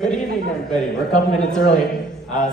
Good evening, everybody. We're a couple minutes early.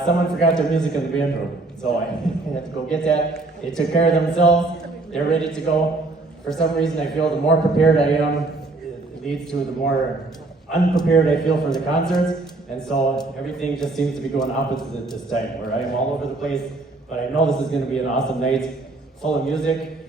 Someone forgot their music in the band room, so I had to go get that. They took care of themselves. They're ready to go. For some reason, I feel the more prepared I am, it leads to the more unprepared I feel for the concerts, and so everything just seems to be going opposite at this time, where I am all over the place, but I know this is going to be an awesome night, full of music.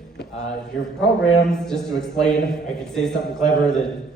Your programs, just to explain, I could say something clever that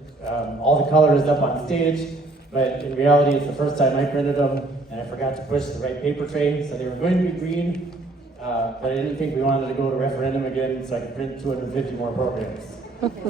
all the color is up on stage, but in reality, it's the first time I printed them, and I forgot to push the right paper tray, so they were going to be green, but I didn't think we wanted to go to referendum again, so I could print 250 more programs.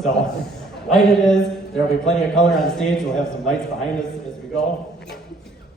So, light it is, there'll be plenty of color on stage, we'll have some lights behind us as we go.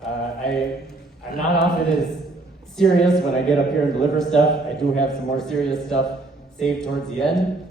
I'm not often as serious when I get up here and deliver stuff. I do have some more serious stuff saved towards the end,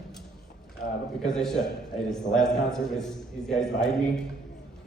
but because I should. It's the last concert with these guys behind me,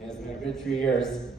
and it's been a good 3 years.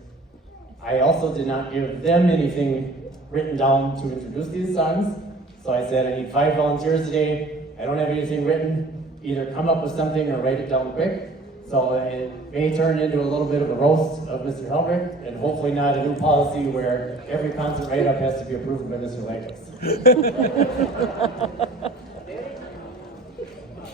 I also did not give them anything written down to introduce these songs, so I said I need 5 volunteers today. I don't have anything written. Either come up with something or write it down quick. So it may turn into a little bit of a roast of Mr. Helbrick, and hopefully not a new policy where every concert write-up has to be approved by Mr. Lakis.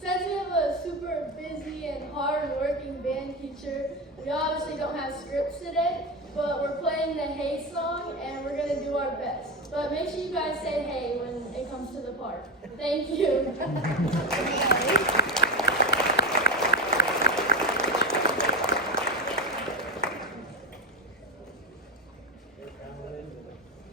Since we have a super busy and hard-working band teacher, we obviously don't have scripts today, but we're playing the Hey song, and we're going to do our best. But make sure you guys say hey when it comes to the part. Thank you.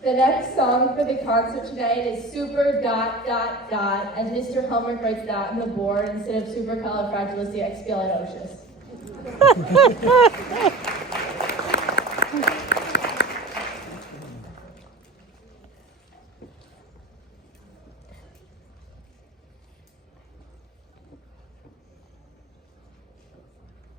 The next song for the concert tonight is Super Dot Dot Dot, as Mr. Helmrich writes that on the board instead of Supercalifragilisticexpialidocious.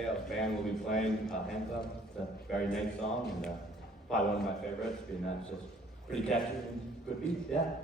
today our band will be playing Hands Up. It's a very nice song and probably one of my favorites, being that it's just pretty catchy and good beat, yeah.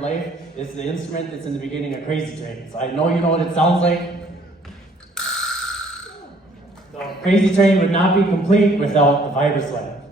Life is the instrument that's in the beginning of Crazy Train. So I know you know what it sounds like. So Crazy Train would not be complete without the vibraslap.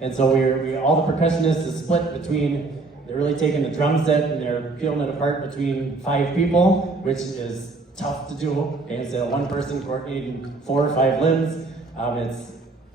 And so we all the percussionists is split between, they're really taking the drum set and they're peeling it apart between 5 people, which is tough to do. And it's one person coordinating 4 or 5 limbs. It's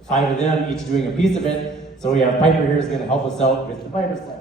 5 of them, each doing a piece of it. So we have Piper here who's going to help us out with the vibraslap.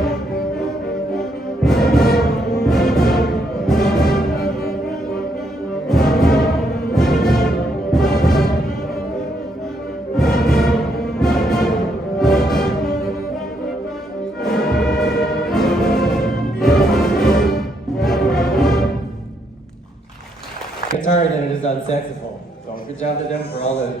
guitar than it is on saxophone. So good job to them for all the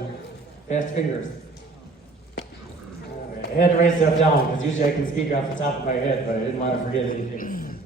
fast fingers. I had to write stuff down because usually I can speak off the top of my head, but I didn't want to forget anything.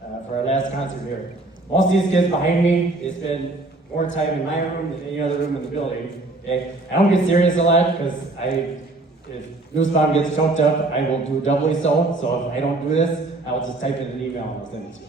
For our last concert here. Most of these kids behind me, they spend more time in my room than any other room in the building. Okay? I don't get serious a lot because if Newsbomb gets choked up, I will do doubly so. So if I don't do this, I will just type in an email and I'll send it to you.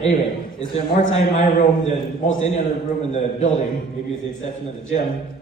Anyway, it's been more time in my room than most any other room in the building, maybe with the exception of the gym,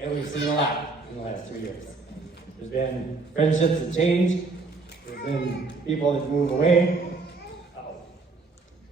and we've seen a lot in the last 3 years. There's been friendships that change, there's been people that move away,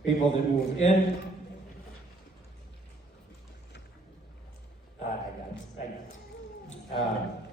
people that move in.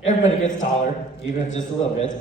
Everybody gets taller, even just a little bit.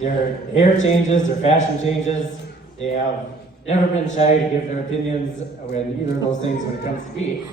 Their hair changes, their fashion changes. They have never been shy to give their opinions when either of those things when it comes to me.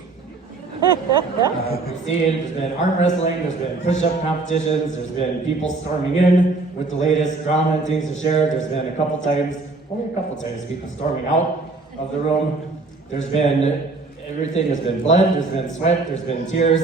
We see it, there's been arm wrestling, there's been push-up competitions, there's been people storming in with the latest drama and things to share. There's been only a couple times, people storming out of the room. There's been everything, there's been blood, there's been sweat, there's been tears.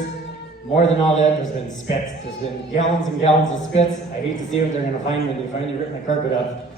More than all that, there's been spit. There's been gallons and gallons of spit. I hate to see what they're gonna find when they finally rip my carpet up.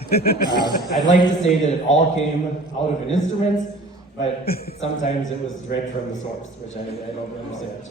I'd like to say that it all came out of an instrument, but sometimes it was direct from the source, which I don't understand.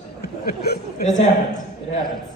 This happens, it happens.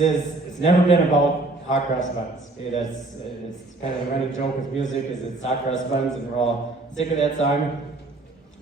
It's never been about hot cross buns. Okay, it's kind of a running joke with music, is it's hot cross buns and we're all sick of that song,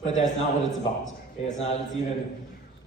but that's not what it's about. Okay, it's even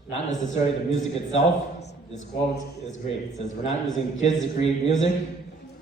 not necessarily the music itself. This quote is great. It says, we're not using kids to create music,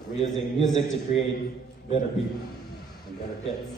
we're using music to create better people and better kids.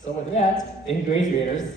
So with that, thank you, 8th graders,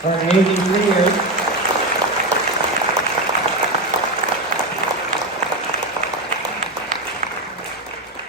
for an amazing 3 years.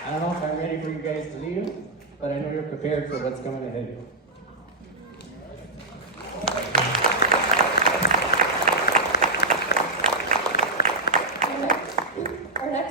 I don't know if I'm ready for you guys to leave, but I know you're prepared for what's coming ahead of you.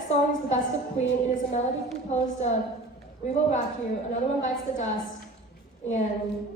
Song is The Best of Queen. It is a melody composed of We Will Rock You, Another One Bites the Dust, and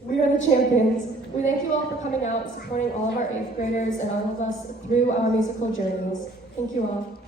We Are the Champions. We thank you all for coming out and supporting all of our 8th graders and all of us through our musical journeys. Thank you all.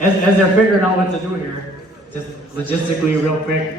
as they're figuring out what to do here, just logistically real quick,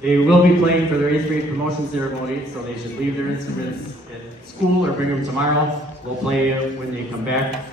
they will be playing for their 8th grade promotion ceremony, so they should leave their instruments at school or bring them tomorrow. We'll play when they come back.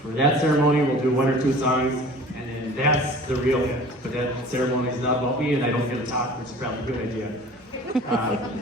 For that ceremony, we'll do 1 or 2 songs, and then that's the real hit. But that ceremony is not about me, and I don't get to talk, which is probably a good idea.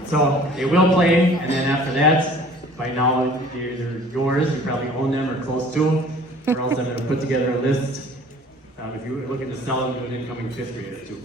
So they will play, and then after that, by now they're either yours, you probably own them or close to, or else I'm going to put together a list if you're looking to sell them to an incoming 5th grader too.